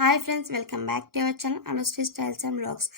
Hi friends, welcome back to our channel Anusri styles and vlogs.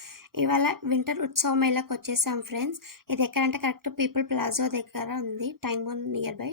ఇవాళ winter ఉత్సవ మేళకు వచ్చేసాం friends. ఇది ఎక్కడంటే కరెక్ట్ పీపుల్ ప్లాజా దగ్గర ఉంది, టైమ్ వన్ నియర్ బై.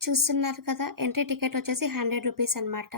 చూస్తున్నారు కదా, ఎంట్రీ టికెట్ వచ్చేసి 100 రూపీస్ అనమాట.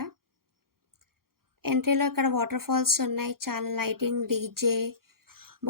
ఎంట్రీలో ఇక్కడ వాటర్ ఫాల్స్ ఉన్నాయి, చాలా లైటింగ్, డీజే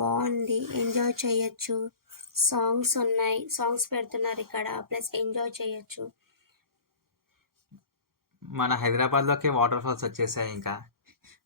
బాగుంది, ఎంజాయ్ చేయొచ్చు. సాంగ్స్ ఉన్నాయి, సాంగ్స్ పెడుతున్నారు ఇక్కడ, ప్లస్ ఎంజాయ్ చేయొచ్చు. మన హైదరాబాద్లోకి వాటర్ ఫాల్స్ వచ్చేసాయి. ఇంకా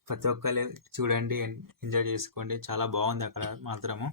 ప్రతి ఒక్కరు చూడండి, ఎంజాయ్ చేసుకోండి. చాలా బాగుంది అక్కడ మాత్రము.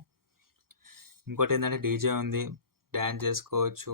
ఇంకోటి ఏంటంటే డీజే ఉంది, డ్యాన్స్ చేసుకోవచ్చు.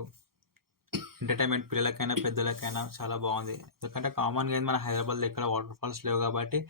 ఎంటర్టైన్మెంట్ పిల్లలకైనా పెద్దలకైనా చాలా బాగుంది. ఎందుకంటే కామన్గా మన హైదరాబాద్లో ఎక్కడ వాటర్ ఫాల్స్ లేవు కాబట్టి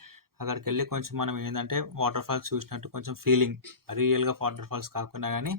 అక్కడికి వెళ్ళి కొంచెం మనం ఏంటంటే వాటర్ ఫాల్స్ చూసినట్టు కొంచెం ఫీలింగ్, రియల్గా వాటర్ ఫాల్స్ కాకుండా కానీ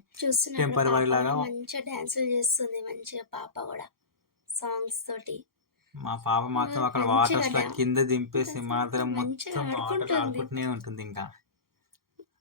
టెంపరరీ లాగా మంచిగా డాన్సులు చేస్తుంది, మంచిగా పాప కూడా సాంగ్స్ తోటి. మా పాప మాత్రం అక్కడ వాటర్స్ లో కింద దింపేసి మాత్రం మొత్తం వాటర్ ఆడుకుంటూనే ఉంటుంది. ఇంకా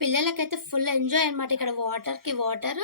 పిల్లలకైతే ఫుల్ ఎంజాయ్ అనమాట. ఇక్కడ వాటర్ కి వాటర్,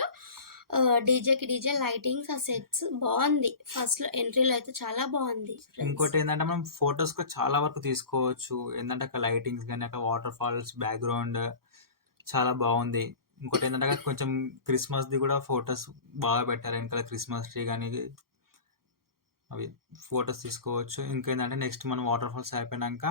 డీజేకి డీజే, లైటింగ్స్, ఆ సెట్స్ బాగుంది. ఫస్ట్ లో ఎంట్రీలో అయితే చాలా బాగుంది. ఇంకోటి ఏంటంటే మనం ఫొటోస్ కు చాలా వరకు తీసుకోవచ్చు. ఏంటంటే అక్కడ లైటింగ్స్ కానీ అక్కడ వాటర్ ఫాల్స్ బ్యాక్గ్రౌండ్ చాలా బాగుంది. ఇంకోటి ఏంటంటే అక్కడ కొంచెం క్రిస్మస్ ది కూడా ఫొటోస్ బాగా పెట్టారు. ఇంకా క్రిస్మస్ ట్రీ కానీ అవి ఫొటోస్ తీసుకోవచ్చు. ఇంకేంటంటే నెక్స్ట్ మనం వాటర్ ఫాల్స్ అయిపోయినాక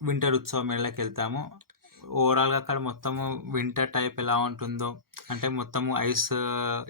వింటర్ ఉత్సవ మేళకి వెళ్తాము. ఓవరాల్గా అక్కడ మొత్తము వింటర్ టైప్ ఎలా ఉంటుందో, అంటే మొత్తము ఐస్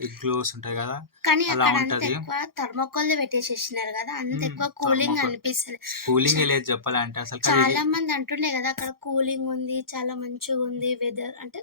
ఇగ్లూస్ ఉంటాయి కదా, కానీ అలా ఉంటది. థర్మోకోల్ పెట్టేసేసినారు కదా, అంత ఎక్కువ కూలింగ్ అనిపిస్తుంది. కూలింగ్ లేదు చెప్పాలంటే. అసలు చాలా మంది అంటుండే కదా అక్కడ కూలింగ్ ఉంది, చాలా మంచిగా ఉంది వెదర్, అంటే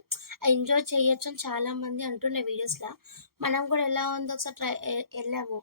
ఎంజాయ్ చేయొచ్చు అని చాలా మంది అంటుండే వీడియోస్ లా. మనం కూడా ఎలా ఉందో ఒకసారి వెళ్ళాము,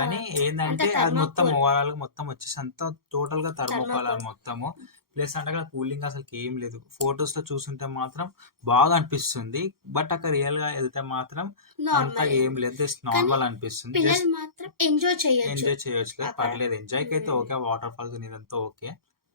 కానీ ఏంటంటే అది మొత్తం ఓవరాల్ మొత్తం వచ్చేసి అంతా టోటల్ గా థర్మోకోల్ మొత్తము. ప్లస్ అంటే అక్కడ కూలింగ్ అసలు ఏం లేదు. ఫొటోస్ లో చూస్తుంటే మాత్రం బాగా అనిపిస్తుంది, బట్ అక్కడ రియల్ గా వెళ్తే మాత్రం అంత ఏం లేదు, జస్ట్ నార్మల్ అనిపిస్తుంది. ఎంజాయ్ చేయొచ్చు లేదు, పర్లేదు. ఎంజాయ్ కి అయితే ఓకే, వాటర్ ఫాల్స్ ఇదంతా ఓకే.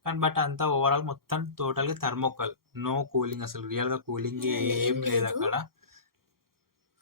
కానీ బట్ అంతా ఓవరాల్ మొత్తం టోటల్ గా థర్మోకోల్, నో కూలింగ్, అసలు రియల్ గా కూలింగ్ ఏం లేదు అక్కడ.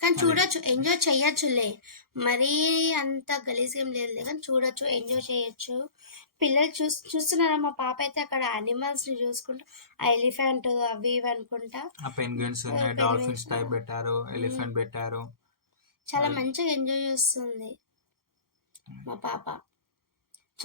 కానీ చూడొచ్చు, ఎంజాయ్ చేయొచ్చులే, మరీ అంత గలీజ్ ఏం లేదు, కానీ చూడొచ్చు, ఎంజాయ్ చేయొచ్చు. పిల్లలు చూస్తున్నారా, మా పాప అయితే అక్కడ యానిమల్స్ ని చూసుకుంటా, ఎలిఫెంట్ అవి ఇవి అనుకుంటా, పెంగ్విన్స్ ఉన్నాయి, డాల్ఫిన్స్ టైప్ పెట్టారు, ఎలిఫెంట్ పెట్టారు, చాలా మంచిగా ఎంజాయ్ చేస్తుంది మా పాప.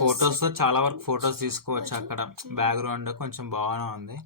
ఫొటోస్ చాలా వరకు ఫొటోస్ తీసుకోవచ్చు అక్కడ. బ్యాక్గ్రౌండ్ కొంచెం బాగానే ఉంది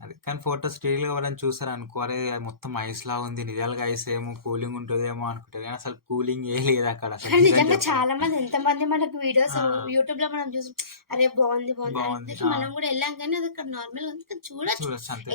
అది, కానీ ఫొటోస్ రియల్ గా ఎవరైనా చూసారు అనుకో, అరే మొత్తం ఐస్ లా ఉంది, నిజాలుగా ఐస్ ఏమో కూలింగ్ ఉంటుందేమో అనుకుంటారు, కానీ అసలు కూలింగ్ ఏ లేదు అక్కడ. నిజంగా చాలా మంది, ఎంతమంది మనకు వీడియోస్ యూట్యూబ్ లో మనం చూసి అరే బాగుంది బాగుంది, మనం కూడా వెళ్ళాం, కానీ అది అక్కడ నార్మల్ ఉంది, చూడొచ్చు,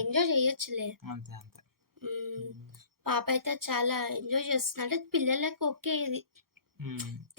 ఎంజాయ్ చేయొచ్చులే. అంతే అంతే. పాప అయితే చాలా ఎంజాయ్ చేస్తుంది. అంటే పిల్లలకు ఓకే ఇది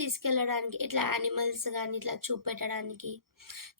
తీసుకెళ్ళడానికి, ఇట్లా యానిమల్స్ కానీ ఇట్లా చూపెట్టడానికి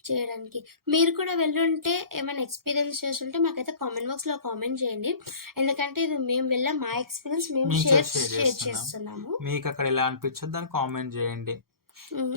చేయడానికి. మీరు కూడా వెళ్ళుంటే ఏమైనా ఎక్స్పీరియన్స్ చేస్తుంటే మాకైతే కామెంట్ బాక్స్ లో కామెంట్ చేయండి, ఎందుకంటే ఇది మేము వెళ్ళాం, మా ఎక్స్పీరియన్స్ మేము షేర్ చేస్తున్నాము. మీకు అక్కడ ఎలా అనిపించదు దాన్ని కామెంట్ చేయండి.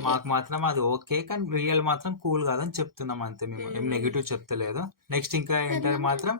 మాకు మాత్రం అది ఓకే, కానీ రియల్ మాత్రం కూల్ కాదని చెప్తున్నాం అంతే, మేము ఏం నెగిటివ్ చెప్తలేదు. నెక్స్ట్ ఇంకా ఏంటంటే మాత్రం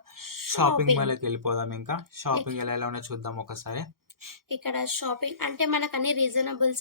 షాపింగ్ మాల్కి వెళ్ళిపోదాం. ఇంకా షాపింగ్ ఎలా ఎలా చూద్దాం ఒకసారి. ఇక్కడ షాపింగ్ అంటే మనకు అన్ని రీజనబుల్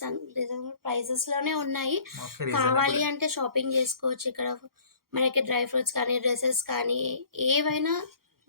ప్రైసెస్ లోనే ఉన్నాయి. కావాలి అంటే షాపింగ్ చేసుకోవచ్చు. ఇక్కడ మనకి డ్రై ఫ్రూట్స్ కానీ, డ్రెస్సెస్ కానీ ఏవైనా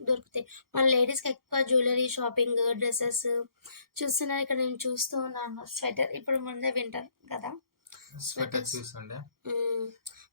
దొరుకుతాయి. మన లేడీస్ కి ఎక్కువ జ్యువెలరీ షాపింగ్, డ్రెస్సెస్ చూస్తున్నారు. ఇక్కడ నేను చూస్తూ ఉన్నాను స్వెటర్, ఇప్పుడు ముందే వింటర్ కదా, స్వెటర్స్ చూస్తుండే.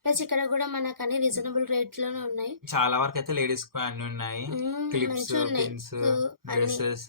ప్లస్ ఇక్కడ కూడా మనకు అన్ని రీజనబుల్ రేట్ లోనే ఉన్నాయి. చాలా వరకు అయితే లేడీస్ అన్ని ఉన్నాయి, క్లిప్స్, పిన్స్, డ్రెస్సెస్,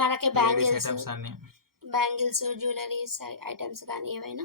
మనకి బ్యాంగిల్స్, జ్యువెలరీస్ ఐటమ్స్ కానీ ఏవైనా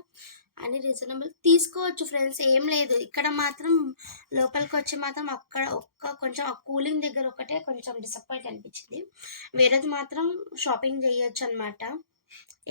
అన్ని రీజనబుల్ తీసుకోవచ్చు ఫ్రెండ్స్, ఏం లేదు. ఇక్కడ మాత్రం లోపలికి వచ్చి మాత్రం అక్కడ కొంచెం ఆ కూలింగ్ దగ్గర ఒకటే కొంచెం డిసప్పాయింట్ అనిపించింది, వేరేది మాత్రం షాపింగ్ చేయొచ్చు అనమాట.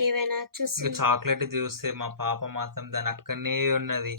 ఏవైనా చూసి చాక్లెట్ చూస్తే మా పాప మాత్రం దాని అక్కడనే ఉన్నది,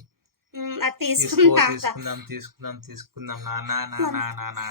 తీసుకుందాం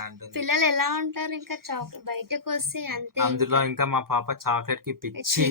అంటుంది. పిల్లలు ఎలా ఉంటారు, ఇంకా చాక్లెట్ బయటకు వస్తే అంతే. అందులో ఇంకా మా పాప చాక్లెట్ కి పిచ్చి.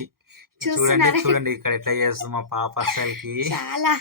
చూడండి ఇక్కడ ఎట్లా చేస్తుంది మా పాప, అసలుకి చాలా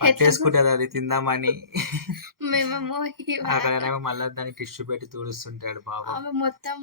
పట్టేసుకుంటది అది తిందామని. మేమేమో అక్కడేమో మళ్ళీ దాన్ని టిష్యూ పెట్టి తుడుస్తుంటాడు బాబా, మొత్తం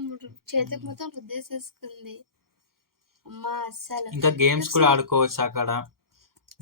చేతికి మొత్తం రుద్దేసేసుకుంది. ఇంకా గేమ్స్ కూడా ఆడుకోవచ్చు అక్కడ,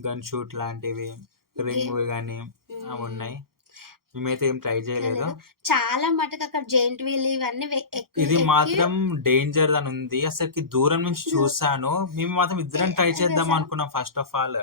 గన్ షూట్ లాంటివి, రింగ్ కానీ అవి ఉన్నాయి. మేమైతే ఏం ట్రై చేయలేదు. లేదు చాలా మటుకు అక్కడ జెయింట్ వీల్ ఇవన్నీ ఇది మాత్రం డేంజర్ అని ఉంది. అసలుకి దూరం నుంచి చూసాను. మేము మాత్రం ఇద్దరం ట్రై చేద్దాం అనుకున్నాం ఫస్ట్ ఆఫ్ ఆల్.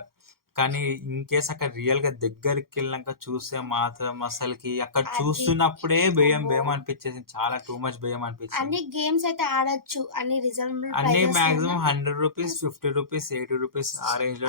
కానీ ఇన్ కేస్ అక్కడ రియల్ గా దగ్గరికి వెళ్ళాక చూస్తే మాత్రం అసలుకి అక్కడ చూస్తున్నప్పుడే భయం అనిపించేసింది. చాలా టూ మచ్ భయం అనిపించింది. అన్ని గేమ్స్ అయితే ఆడొచ్చు, అన్ని రీజనబుల్ అన్ని మాక్సిమం 100 రూపీస్, 50 రూపీస్, 80 రూపీస్ ఆ రేంజ్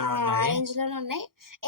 లో ఉన్నాయి.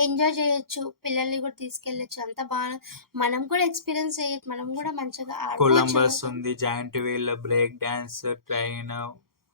ఎంజాయ్ చేయొచ్చు, పిల్లల్ని కూడా తీసుకెళ్ళచ్చు, అంత బాగా మనం కూడా ఎక్స్పీరియన్స్ చేయొచ్చు, మనం కూడా మంచిగా కొలంబస్ ఉంది, giant wheel, break dance, train.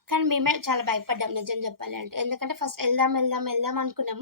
కానీ మేమే చాలా భయపడ్డాం నిజం చెప్పాలి అంటే. ఎందుకంటే ఫస్ట్ వెళ్దాం అనుకున్నాం.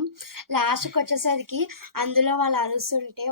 లాస్ట్కి వచ్చేసరికి అందులో వాళ్ళు అరుస్తుంటే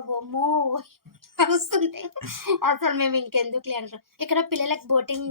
అసలు మేము ఇంకెందుకు అంటాం. ఇక్కడ పిల్లలకి బోటింగ్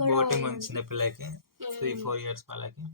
చిన్న పిల్లలకి 3-4 ఇయర్స్ వాళ్ళకి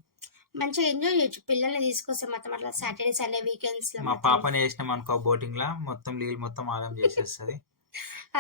మంచిగా ఎంజాయ్ చేయొచ్చు. పిల్లల్ని తీసుకొస్తే మొత్తం అట్లా సాటర్డే సండే వీకెండ్స్ లో మా పాపని వేసినాం అనుకో బోటింగ్ లా మొత్తం నీళ్ళు మొత్తం ఆదాం చేసేస్తుంది.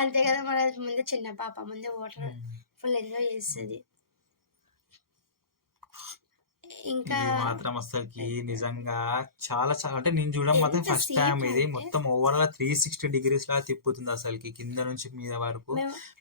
అంతే కదా, మన ముందు చిన్న పాప ముందే వాటర్ ఫుల్ ఎంజాయ్ చేస్తుంది. ఇంకా మాత్రం అసలుకి నిజంగా చాలా అంటే నేను చూడడం మాత్రం ఫస్ట్ టైం. ఇది మొత్తం ఓవరాల్ 360 degrees లా తిప్పుతుంది అసలుకి కింద నుంచి మీద వరకు.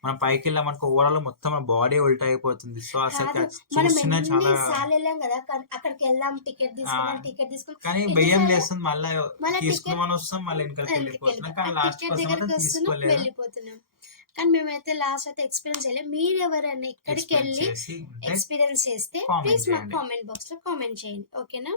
మనం పైకి వెళ్ళామనుకో ఓవరాల్ మొత్తం మన బాడీ ఉల్టా అయిపోతుంది. సో అసలు చూస్తున్నా చాలా అక్కడికి వెళ్ళాం, టికెట్ తీసుకుని కానీ భయం లేస్తుంది. మళ్ళీ తీసుకున్నామని వస్తాం, మళ్ళీ వెనకాలకి వెళ్ళిపోతున్నాం. కానీ లాస్ట్ వెళ్ళిపోతున్నాం. కానీ మేమైతే లాస్ట్ అయితే ఎక్స్పీరియన్స్ చేయలేదు. మీరు ఎవరైనా ఇక్కడికి వెళ్ళి ఎక్స్పీరియన్స్ చేస్తే ప్లీజ్ మాకు కామెంట్ బాక్స్ లో కామెంట్ చేయండి, ఓకేనా.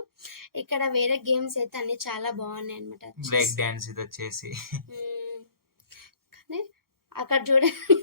ఇక్కడ వేరే గేమ్స్ అయితే అన్ని చాలా బాగున్నాయి అనమాట. బ్రేక్ డాన్స్ ఇది వచ్చేసి కానీ అక్కడ చూడండి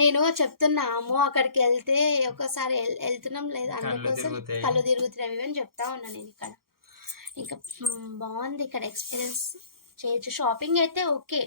నేను చెప్తున్నాము అక్కడికి వెళ్తే ఒకసారి వెళ్తున్నాం లేదు అందుకోసం కళ్ళు తిరుగుతున్నాయి అని చెప్తా ఉన్నా నేను. ఇక్కడ ఇంకా బాగుంది, ఇక్కడ ఎక్స్పీరియన్స్ చేయొచ్చు. షాపింగ్ అయితే ఓకే,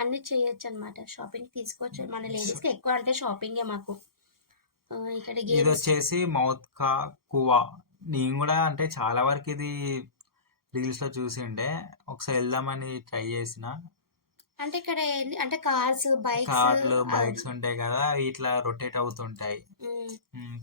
అన్ని చేయొచ్చు అనమాట. షాపింగ్ తీసుకోవచ్చు మన లేడీస్ కి ఎక్కువ అంటే షాపింగే మాకు. ఇక్కడ ఇది వచ్చేసి మౌత్ కా కువా. నేను కూడా అంటే చాలా వరకు ఇది రీల్స్ లో చూసిండే, ఒకసారి వెళ్దామని ట్రై చేసిన. అంటే ఇక్కడ అంటే కార్లు బైక్స్ ఉంటాయి కదా, ఇట్లా రొటేట్ అవుతుంటాయి.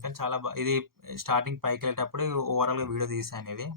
కానీ చాలా ఇది స్టార్టింగ్ పైకి వెళ్ళేటప్పుడు ఓవరాల్ గా వీడియో తీసాను ఇది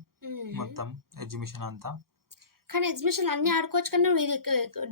మొత్తం ఎగ్జిబిషన్ అంతా. కానీ ఎగ్జిబిషన్ అన్ని ఆడుకోవచ్చు, కానీ నువ్వు ఇది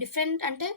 డిఫరెంట్ అంటే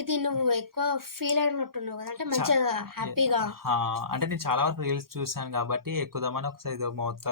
ఇది నువ్వు ఎక్కువ ఫీల్ అయినట్టున్నావు కదా, అంటే మంచిగా హ్యాపీగా. అంటే నేను చాలా వరకు రీల్స్ చూసాను కాబట్టి ఎక్కుదామని ఒకసారి మౌత్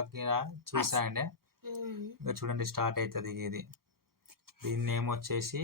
చూసాండే. చూడండి స్టార్ట్ అవుతుంది ఇది. దీని నేమ్ వచ్చేసి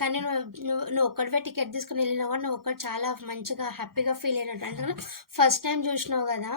కానీ నువ్వు ఒక్కడివే టికెట్ తీసుకుని వెళ్ళినావు కానీ నువ్వు ఒక్కటి చాలా మంచిగా హ్యాపీగా ఫీల్ అయినట్టు. అంటే ఫస్ట్ టైం చూసినావు కదా,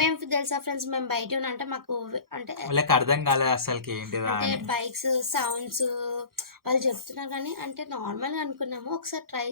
మేము తెలుసా ఫ్రెండ్స్ మేము బయట ఉన్నా అంటే మాకు అంటే అర్థం కాలేదు అసలు అంటే బైక్స్ సౌండ్స్ వాళ్ళు చెప్తున్నారు కానీ అంటే నార్మల్ గా అనుకున్నాము. ఒకసారి ట్రై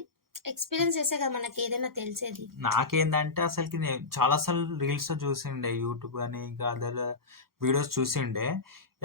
ఎక్స్పీరియన్స్ చేసే కదా మనకి ఏదైనా తెలిసేది. నాకేందంటే అసలుకి చాలా సార్లు రీల్స్ చూసిండే, యూట్యూబ్ అని ఇంకా అదర్ వీడియోస్ చూసిండే.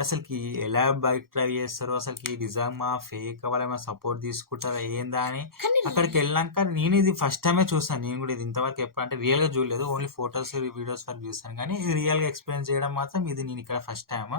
అసలుకి ఎలా బైక్ డ్రైవ్ చేస్తారో అసలుకి నిజమా ఫేక్ వాళ్ళేమైనా సపోర్ట్ తీసుకుంటారా ఏందా అని అక్కడికి వెళ్ళాక నేను ఇది ఫస్ట్ టైమే చూసాను. నేను కూడా ఇది ఇంతవరకు ఎప్పుడు అంటే రియల్ గా చూడలేదు, ఓన్లీ ఫొటోస్ వీడియోస్ వరకు చూసాను. కానీ ఇది రియల్ గా ఎక్స్పీరియన్స్ చేయడం మాత్రం ఇది నేను ఇక్కడ ఫస్ట్ టైం.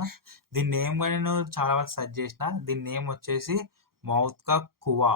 దీని నేమ్ కూడా నేను చాలా వరకు సెర్చ్ చేసిన. దీని నేమ్ వచ్చేసి మౌత్ కా కువా,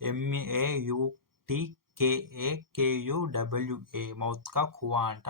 MAUTKAKUWA, మౌత్ కా కువా అంట.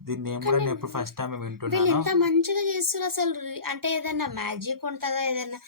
దీని నేమ్ కూడా నేను ఎప్పుడు ఫస్ట్ టైం వింటున్నాను. ఎంత మంచిగా చేస్తారు అసలు. అంటే ఏదైనా మ్యాజిక్ ఉంటుందా, ఏదైనా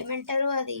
ఏమంటారు అది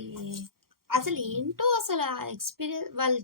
అసలు ఏంటో అసలు ఆ ఎక్స్పీరియన్స్ వాళ్ళు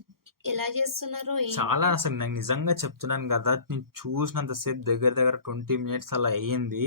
ఎలా చేస్తున్నారో చాలా. అసలు నేను నిజంగా చెప్తున్నాను కదా, నేను చూసినంతసేపు దగ్గర 20 minutes అలా అయ్యింది.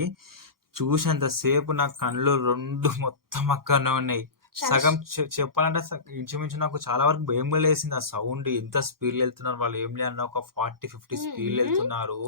చూసినంతసేపు నా కళ్ళు రెండు మొత్తం అక్కడనే ఉన్నాయి. సగం చెప్పాలంటే ఇంచుమించు నాకు చాలా వరకు భయం కూడా లేసింది. ఆ సౌండ్ ఎంత స్పీడ్ వెళ్తున్నారు వాళ్ళు, ఏం లేదన్నా ఒక 40-50 స్పీడ్ వెళ్తున్నారు.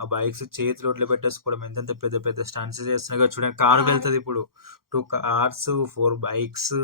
ఆ బైక్స్ చేతులు ఒడ్లు పెట్టేసుకోవడం, ఎంతెంత పెద్ద పెద్ద స్టంట్స్ చేస్తున్నాయి చూడండి. కారు వెళ్తుంది ఇప్పుడు, 2 కార్స్ 4 బైక్స్.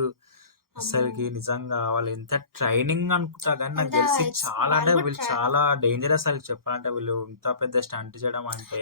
అసలుకి నిజంగా వాళ్ళు ఎంత ట్రైనింగ్ అనుకుంటా కానీ నాకు తెలిసి చాలా అంటే వీళ్ళు చాలా డేంజరస్. అసలు చెప్పాలంటే వీళ్ళు ఇంత పెద్ద స్టంట్ చేయడం అంటే.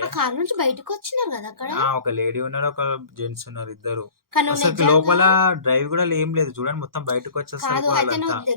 బయటకు వచ్చినారు కదా అక్కడ, ఒక లేడీ ఉన్నారు, ఒక జెంట్స్ ఉన్నారు, ఇద్దరు. అసలు లోపల డ్రైవ్ కూడా ఏం లేదు చూడండి, మొత్తం బయటకు వచ్చేసరికి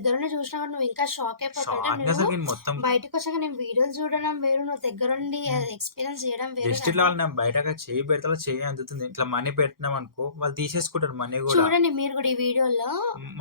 దగ్గర చూసినా నువ్వు ఇంకా షాక్ అయిపోతావు. మొత్తం బయటకు వచ్చాక నేను వీడియోస్ చూడడం వేరు, నువ్వు దగ్గరుండి ఎక్స్పీరియన్స్ చేయడం వేరు. జస్ట్ ఇట్లా వాళ్ళు బయటగా చేయి పెడతా చేయి అందుతుంది, ఇట్లా మనీ పెట్టినాం అనుకో వాళ్ళు తీసేసుకుంటారు మనీ కూడా. చూడండి మీరు కూడా ఈ వీడియోలో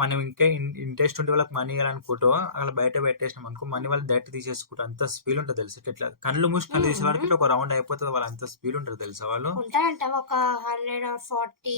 మనం ఇంకా ఇంట్రెస్ట్ ఉంటే వాళ్ళకి మనీ ఇవ్వాలనుకుంటూ అలా బయట పెట్టేసినాం అనుకో మనీ వాళ్ళు డైరెక్ట్ తీసేసుకుంటారు. అంత స్పీడ్ ఉంటుంది తెలుసు. ఇట్లా కళ్ళు మూసి కళ్ళు తీసే వరకు ఒక రౌండ్ అయిపోతుంది. వాళ్ళు అంత స్పీడ్ ఉంటారు తెలుసా వాళ్ళు. ఉంటారంట ఒక 100 or 40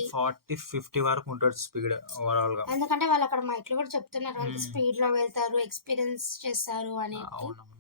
40-50 వరకు ఉంటుంది స్పీడ్ ఓవరాల్గా. ఎందుకంటే వాళ్ళు అక్కడ మైక్లో కూడా చెప్తున్నారు అంత మ్మ్. స్పీడ్ లో వెళ్తారు, ఎక్స్పీరియన్స్ చేస్తారు అని. అవునవును.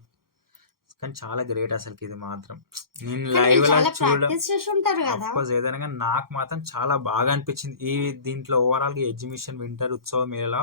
కానీ చాలా గ్రేట్ అసలుకి ఇది మాత్రం. నేను కానీ లైవ్ వీళ్ళు లో చాలా చూడడం ప్రాక్టీస్ చేసి ఉంటారు కదా. అఫ్కోర్స్ ఏదైనా కానీ నాకు మాత్రం చాలా బాగా అనిపించింది. దీంట్లో ఓవరాల్గా ఎగ్జిబిషన్ వింటర్ ఉత్సవం మేళలో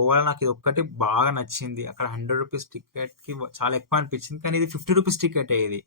ఓవరాల్ నాకు ఇది ఒక్కటి బాగా నచ్చింది. అక్కడ 100 రూపీస్ టికెట్కి చాలా ఎక్కువ అనిపించింది, కానీ ఇది 50 రూపీస్ టికెట్ ఇది.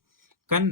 కానీ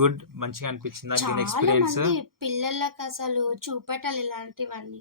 గుడ్, మంచిగా అనిపించింది నాకు దీని చాలా ఎక్స్పీరియన్స్. మంది పిల్లలకు అసలు చూపెట్టాలి ఇలాంటివన్నీ,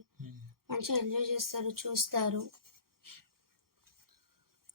మంచిగా ఎంజాయ్ చేస్తారు, చూస్తారు.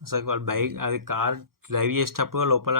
అసలు వాళ్ళు బైక్ అది కార్ డ్రైవ్ చేసేటప్పుడు లోపల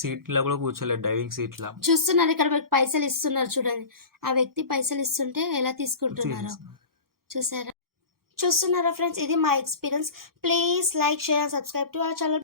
సీట్లో కూడా కూర్చోలేదు, డ్రైవింగ్ సీట్లో చూస్తున్నారు ఇక్కడ మీకు పైసలు ఇస్తున్నారు చూడండి, ఆ వ్యక్తి పైసలు ఇస్తుంటే ఎలా తీసుకుంటున్నారు చూసారా. చూస్తున్నారా ఫ్రెండ్స్, ఇది మా experience. Please like, share and subscribe to our channel.